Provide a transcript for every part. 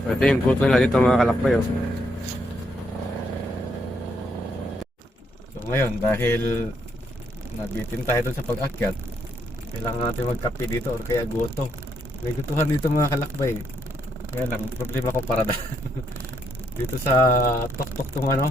Ito yung guto nila dito mga kalakbay, oh. So ngayon, dahil nabitin tayo dun sa pag-akyat, kailangan natin magkape dito or kaya goto. May gutuhan dito mga kalakbay. Kaya lang, problema ko para dito sa tok-tok tong ano,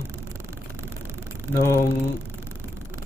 nung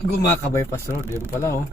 Gumaka Bypass Road. Yun pala, oh.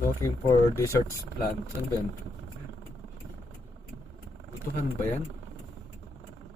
Looking for desserts plant. Saan ba yan? Gutuhan ba yan?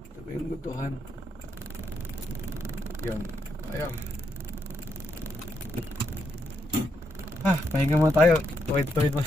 Ito ba yung gutuhan? Yan. Ayun. Pahinga muna tayo. Tuwid-tuwid mo.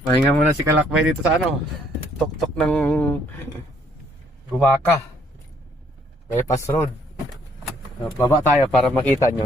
Pahinga muna si Kalakbay dito sa ano, tok-tok ng Gumaka Bypass Road. Baba tayo para makita nyo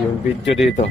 yung video dito.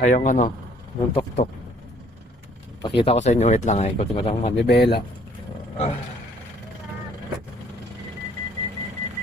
Ayong ano, yung tok-tok. Pakita ko sa inyo, wait lang ay. Ikaw lang manibela.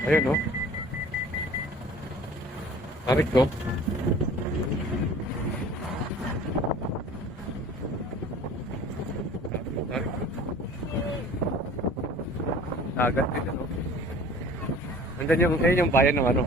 Ayun, oh. Tarik ko. Dagat dito, no? Nandun yung, ayun yung bayan ng ano,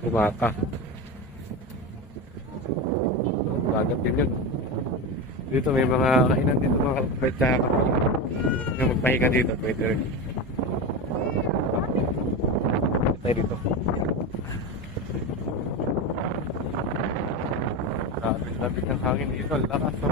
Gumaka. Dagat din yun. Dito may mga kainan dito, mga kalakbay, tsaka kapag magpahinga dito, pwede rin. Tayo dito. Labig ng hangin dito, lakas, no?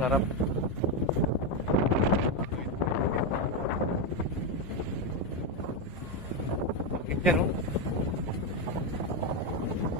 Sarap. Bakit yan, no?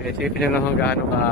Isipin nyo lang kung gaano ka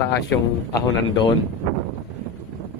taas yung ahonan doon.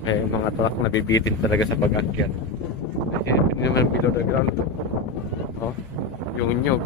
Eh, mga truck nabibitin talaga sa pag-akyat. Isipin nyo naman below the ground. Oh, yung nyug.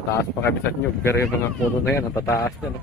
Mataas pa kami sa nyug. Pero yung mga puno na yan, ang tataas na, no?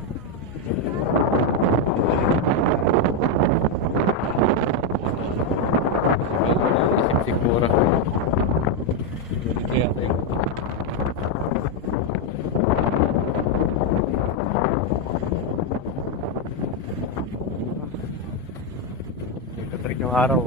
Sigura. Kaya tayo. Matirik yung araw.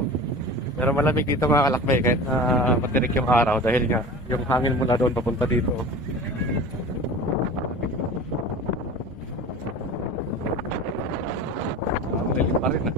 Pero malamig dito mga kalakbay kahit na matirik yung araw dahil nga yung hangin mula doon papunta dito. Malilim pa rin, ah.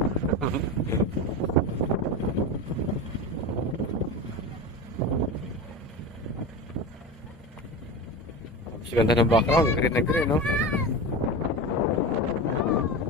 Ganda ng background, green na green, no?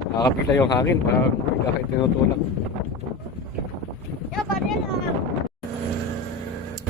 Nakakapila yung hangin, parang kahit tinutulak.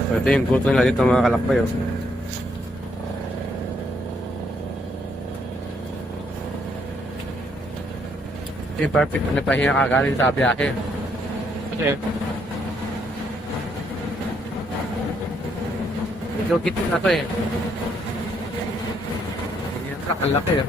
So, ito yung guto nila dito mga kalakbay, oh. Ito yung perfect na pahinga kagaling sa biyahe. Kasi medyo gitna na to, eh. Ang laki, eh.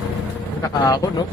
Nakahapon, no?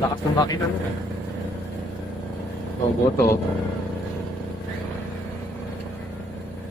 Lakas ng makina. So, goto.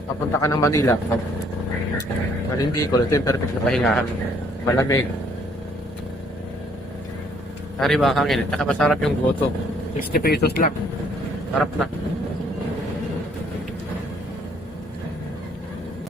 Papunta ka ng Manila. Malindikol. Ito yung perfect na pahingahan. Malamig. Sariwa ang hangin. Tsaka masarap yung goto. 60 pesos lang. Sarap na.